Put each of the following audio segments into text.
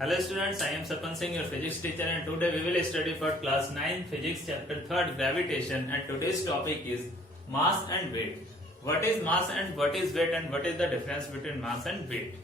Hello students, I am Sapan Singh, your physics teacher, and today we will study for class 9 physics chapter 3rd gravitation, and today's topic is mass and weight. What is mass and what is weight, and what is the difference between mass and weight?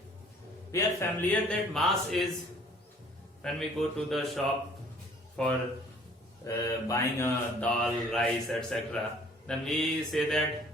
We are familiar that mass is when we go to the shop for buying a dal, rice, etc. Then we say that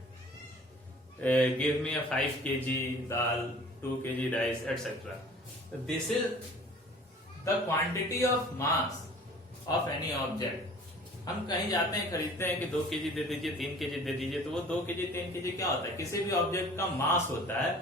give me a 5 kg dal, 2 kg rice, etc. This is the quantity of mass of any object. हम कहीं जाते हैं खरीदते हैं कि 2 KG दे दीजिए, 3 KG दे दीजिए, तो वो 2 केजी 3 केजी क्या होता है? किसी भी ऑब्जेक्ट का मास होता है,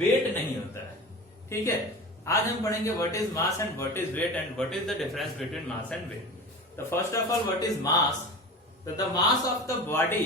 वेट नहीं होता है. ठीक है, आज हम पढ़ेंगे what is mass and what is weight and what is the difference between mass and weight. The first of all, what is mass? The mass of the body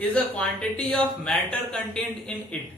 is a quantity of matter contained in it.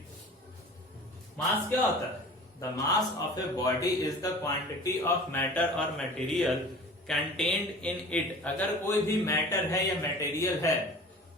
Mass क्या होता है? The mass of a body is the quantity of matter or material contained in it. अगर कोई भी matter है या material है,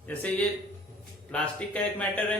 जैसे ये प्लास्टिक का एक मैटर है,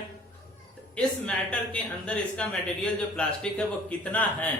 तो इस मैटर के अंदर इसका मटेरियल जो प्लास्टिक है वो कितना है,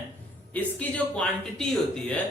इसकी जो क्वांटिटी होती है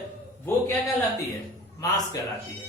वो क्या कहलाती है? मास कहलाती है.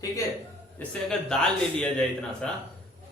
ठीक है, जैसे अगर दाल ले लिया जाए इतना सा,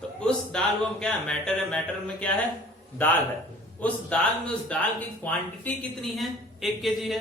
तो उस दाल वो क्या है? मैटर है. मैटर में क्या है? दाल है. उस दाल में उस दाल की क्वांटिटी कितनी है? 1 केजी है,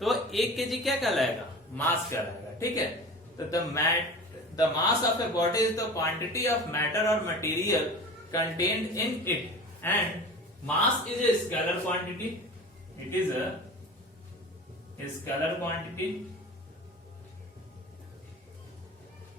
तो 1 केजी क्या कहलाएगा? मास कहलाएगा. ठीक है, तो the mass of a body is the quantity of matter और material contained in it, and mass is a scalar quantity. It is a scalar quantity.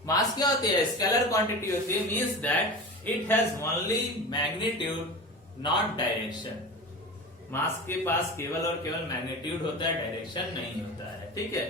Mass क्या होती है? स्केलर क्वांटिटी होती है, means that it has only magnitude not direction. Mass के पास केवल और केवल मैग्नीट्यूड होता है, डायरेक्शन नहीं होता है. ठीक है,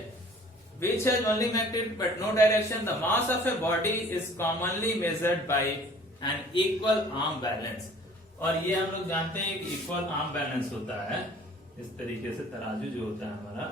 which has only magnitude but no direction. The mass of a body is commonly measured by an equal arm balance. और ये हम लोग जानते हैं कि इक्वल आर्म बैलेंस होता है इस तरीके से. तराजू जो होता है हमारा,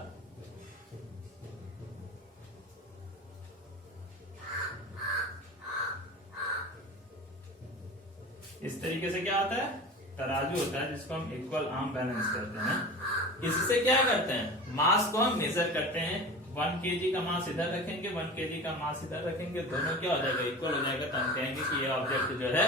इस तरीके से क्या होता है? तराजू होता है, जिसको हम इक्वल आर्म बैलेंस करते हैं. इससे क्या करते हैं? मास को हम मेजर करते हैं. 1 केजी का मास इधर रखेंगे, 1 केजी का मास इधर रखेंगे, दोनों क्या हो जाएगा? इक्वल हो जाएगा. तो हम कहेंगे कि ये ऑब्जेक्ट जो है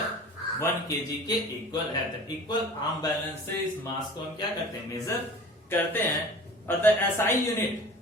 1 केजी के इक्वल है. तो इक्वल आर्म बैलेंस से इस मास को हम क्या करते हैं? मेजर करते हैं. और द एसआई यूनिट,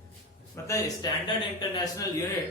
मतलब standard international unit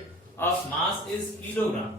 of mass is kilogram.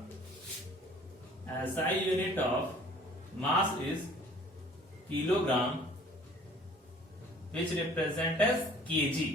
SI unit of mass is kilogram, which represent as kg.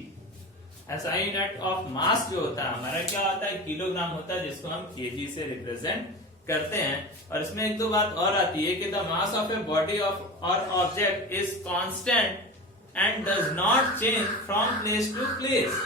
SI unit of mass जो होता है हमारा क्या होता है? किलोग्राम होता है, जिसको हम kg से रिप्रेजेंट करते हैं. और इसमें एक दो बात और आती है कि the mass of a body of or object is constant and does not change from place to place.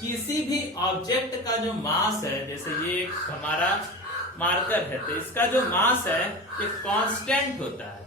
किसी भी ऑब्जेक्ट का जो मास है, जैसे ये हमारा मार्कर है, तो इसका जो मास है ये कांस्टेंट होता है,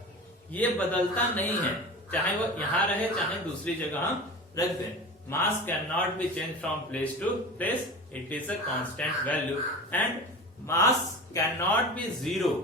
ये बदलता नहीं है, चाहे वो यहां रहे चाहे दूसरी जगह हम रख दें. Mass can not be change from place to place. It is a constant value. And mass can not be zero.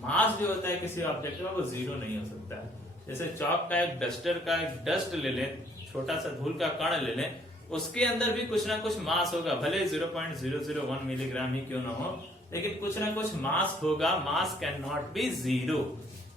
Mass जो होता है किसी ऑब्जेक्ट का, वो जीरो नहीं हो सकता है. जैसे चौक का एक डस्टर का एक डस्ट ले लें, छोटा सा धूल का कण ले लें, उसके अंदर भी कुछ ना कुछ मास होगा, भले 0.001 मिलीग्राम ही क्यों ना हो, लेकिन कुछ ना कुछ मास होगा. Mass can not be zero.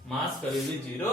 Mass कभी भी जीरो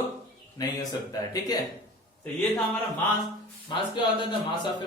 नहीं हो सकता है. ठीक है, तो ये था हमारा मास. मास क्या होता है? The mass of a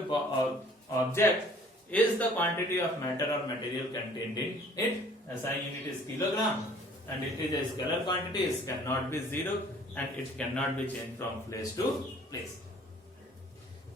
object is the quantity of matter और material contained in it. SI unit is kilogram and it is a scalar quantity. It can not be zero and it can not be change from place to place.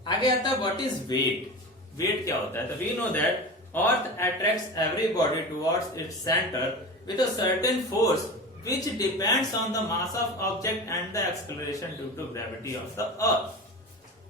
आगे आता है what is wait. Wait क्या होता है? तो we know that Earth attracts every body towards its center with a certain force which depends on the mass of object and the acceleration due to gravity of the earth.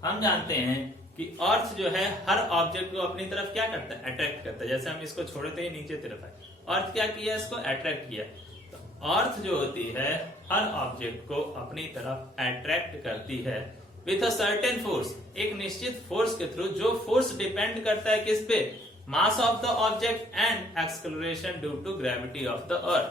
हम जानते हैं कि अर्थ जो है हर ऑब्जेक्ट को अपनी तरफ क्या करता है? अट्रैक्ट करता है. जैसे हम इसको छोड़ते ही नीचे तरफ है, अर्थ क्या किया? इसको अट्रैक्ट किया. तो अर्थ जो होती है हर ऑब्जेक्ट को अपनी तरफ अट्रैक्ट करती है विथ अ सर्टेन फोर्स, एक निश्चित फोर्स के थ्रू, जो फोर्स डिपेंड करता है किस पे? Mass of the object and acceleration due to gravity of the earth.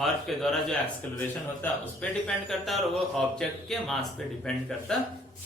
Earth के द्वारा जो एक्सेलरेशन होता है उस पर डिपेंड करता है, और वो ऑब्जेक्ट के मास पे डिपेंड करता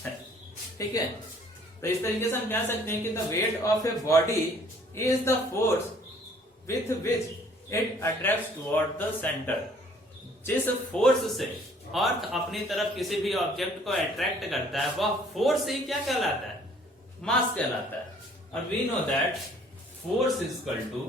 है. ठीक है, तो इस तरीके से हम कह सकते हैं कि the weight of a body is the force with which it attracts toward the centre. जिस फोर्स से अर्थ अपनी तरफ किसी भी ऑब्जेक्ट को अट्रैक्ट करता है वह फोर्स ही क्या कहलाता है, मास कहलाता है। और we know that force is equal to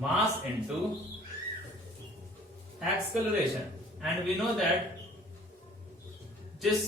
mass into acceleration, and we know that जिस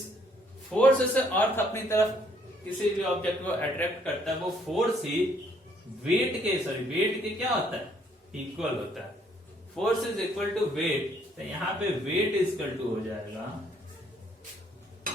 फोर्स से अर्थ अपनी तरफ किसी भी ऑब्जेक्ट को अट्रैक्ट करता है वो फोर्स ही वेट के क्या होता है, इक्वल होता है। Force is equal to weight, तो यहां पे वेट इज इक्वल टू हो जाएगा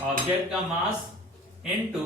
ऑब्जेक्ट का मास इनटू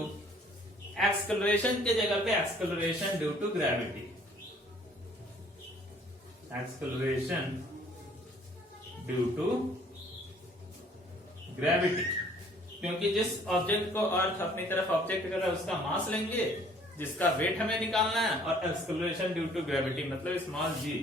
एक्सेलरेशन के जगह पे acceleration due to gravity, acceleration due to gravity. क्योंकि जिस ऑब्जेक्ट को अर्थ अपनी तरफ ऑब्जेक्ट कर रहा है उसका मास लेंगे जिसका वेट हमें निकालना है, और एक्सेलरेशन ड्यू टू ग्रेविटी मतलब स्मॉल जी,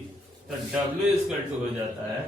तो W इज इक्वल टू हो जाता है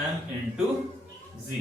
m इंटू जी।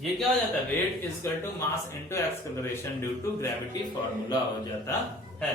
ये क्या हो जाता है, weight is equal to mass into acceleration due to gravity formula हो जाता है।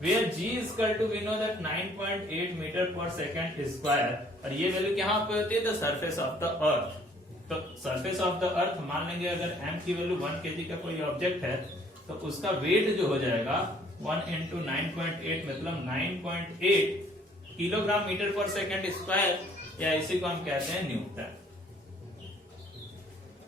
Where g is equal to we know that 9.8 metre per second square, और ये वैल्यू कहां पे होती है, the surface of the earth. तो सरफेस ऑफ द अर्थ मान लेंगे अगर m की वैल्यू 1 kg का कोई ऑब्जेक्ट है तो उसका वेट जो हो जाएगा 1 इंटू 9.8 मतलब 9.8 kilogram metre per second square, या इसी को हम कहते हैं न्यूटन।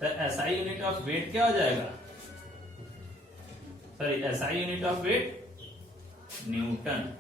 तो एसआई यूनिट ऑफ वेट क्या हो जाएगा, sorry SI unit of weight newton,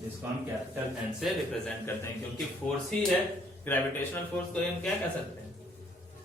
जिसको हम कैपिटल एन से रिप्रेजेंट करते हैं क्योंकि फोर्स ही है। ग्रेविटेशनल फोर्स को हम क्या कह सकते हैं,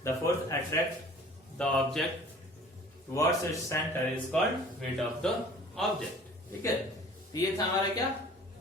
the force attract the object towards its centre is called weight of the object. ठीक है, तो ये था हमारा क्या,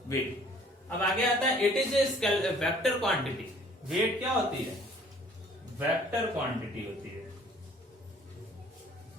वेट। अब आगे आता है it is a vector quantity. Weight क्या होती है, वेक्टर क्वांटिटी होती है।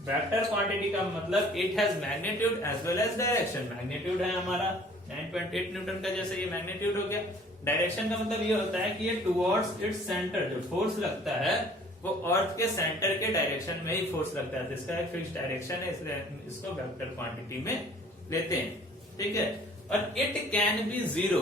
वेक्टर क्वांटिटी का मतलब it has magnitude as well as direction. Magnitude है हमारा 9.8 न्यूटन का, जैसे ये मैग्नीट्यूड हो गया। डायरेक्शन का मतलब ये होता है कि ये टुवर्ड्स इट्स सेंटर, जो फोर्स लगता है वो अर्थ के सेंटर के डायरेक्शन में ही फोर्स लगता है, जिसका एक फिक्स डायरेक्शन है, इसलिए इसको वेक्टर क्वांटिटी में लेते हैं। ठीक है, और it can be zero,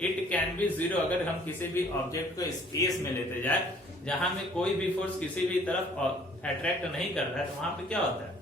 it can be zero अगर हम किसी भी ऑब्जेक्ट को स्पेस में लेते जाए जहां में कोई भी फोर्स किसी भी तरफ अट्रैक्ट नहीं कर रहा है, तो वहां पे क्या होता है,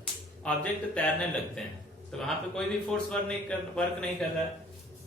ऑब्जेक्ट तैरने लगते हैं, तो वहां पे कोई भी फोर्स वर्क नहीं कर रहा है।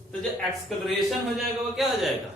तो जो एक्सेलरेशन हो जाएगा वो क्या हो जाएगा,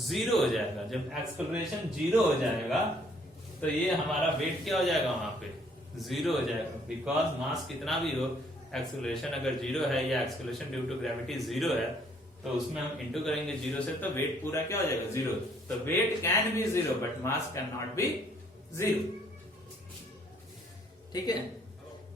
जीरो हो जाएगा। जब एक्सेलरेशन जीरो हो जाएगा तो ये हमारा वेट क्या हो जाएगा, वहां पे जीरो हो जाएगा, बिकॉज मास कितना भी हो, एक्सेलरेशन अगर जीरो है या acceleration due to gravity zero है तो उसमें हम इंटू करेंगे जीरो से, तो वेट पूरा क्या हो जाएगा, जीरो। तो weight can be zero but mass can not be zero. ठीक है,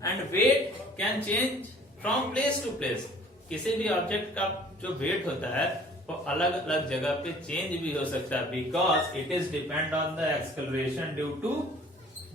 and weight can change from place to place. किसी भी ऑब्जेक्ट का जो वेट होता है वो अलग अलग जगह पे चेंज भी हो सकता है, because it is depend on the acceleration due to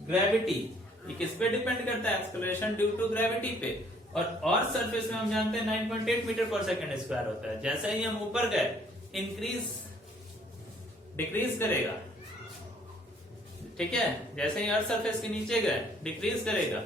gravity. ये किस पे डिपेंड करता है, एक्सेलरेशन ड्यू टू ग्रेविटी पे। और सरफेस में हम जानते हैं 9.8 मीटर पर सेकेंड स्क्वायर होता है। जैसे ही हम ऊपर गए इंक्रीज डिक्रीज करेगा, ठीक है, जैसे ही अर्थ सरफेस के नीचे गए डिक्रीज करेगा,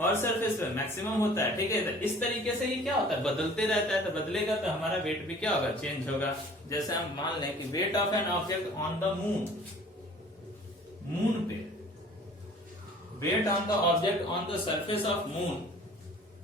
और सरफेस पे मैक्सिमम होता है। ठीक है, तो इस तरीके से ये क्या होता है, बदलते रहता है, तो बदलेगा तो हमारा वेट भी क्या होगा, चेंज होगा। जैसे हम मान लें कि weight of an object on the moon, moon पे weight on the object on the surface of moon,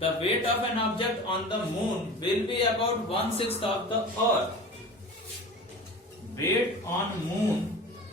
the weight of an object on the moon will be about 1/6 of the earth. Weight on moon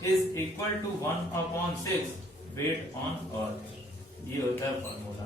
is equal to 1/6 weight on earth. ये होता है formula.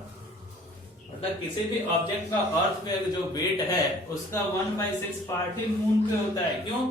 मतलब किसी भी object का अर्थ पे जो wait है उसका 1/6 पार्ट ही मून पे होता है। क्यों?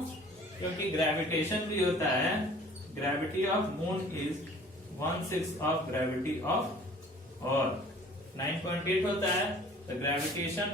क्योंकि ग्रेविटेशन भी होता है, gravity of moon is 1/6 of gravity of earth. 9.8 होता है, तो ग्रेविटेशन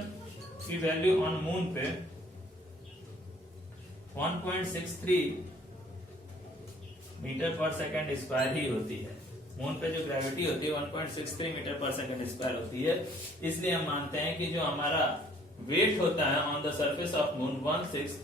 की वैल्यू ऑन मून पे 1.63 मीटर पर सेकेंड स्क्वायर ही होती है। मून पे जो ग्रेविटी होती है 1.63 मीटर पर सेकेंड स्क्वायर होती है। इसलिए हम मानते हैं कि जो हमारा वेट होता है on the surface of moon 1/6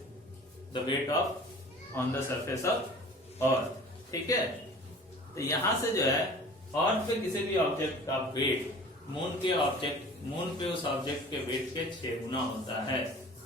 the weight of on the surface of earth. ठीक है, तो यहां से जो है अर्थ पे किसी भी ऑब्जेक्ट का वेट मून पे उस ऑब्जेक्ट के वेट के 6 गुना होता है,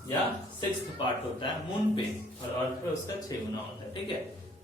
या 6th पार्ट होता है मून पे, और अर्थ पे उसका 6 गुना होता है। ठीक है,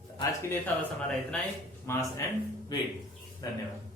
तो आज के लिए था बस हमारा इतना ही, मास एंड वेट। धन्यवाद।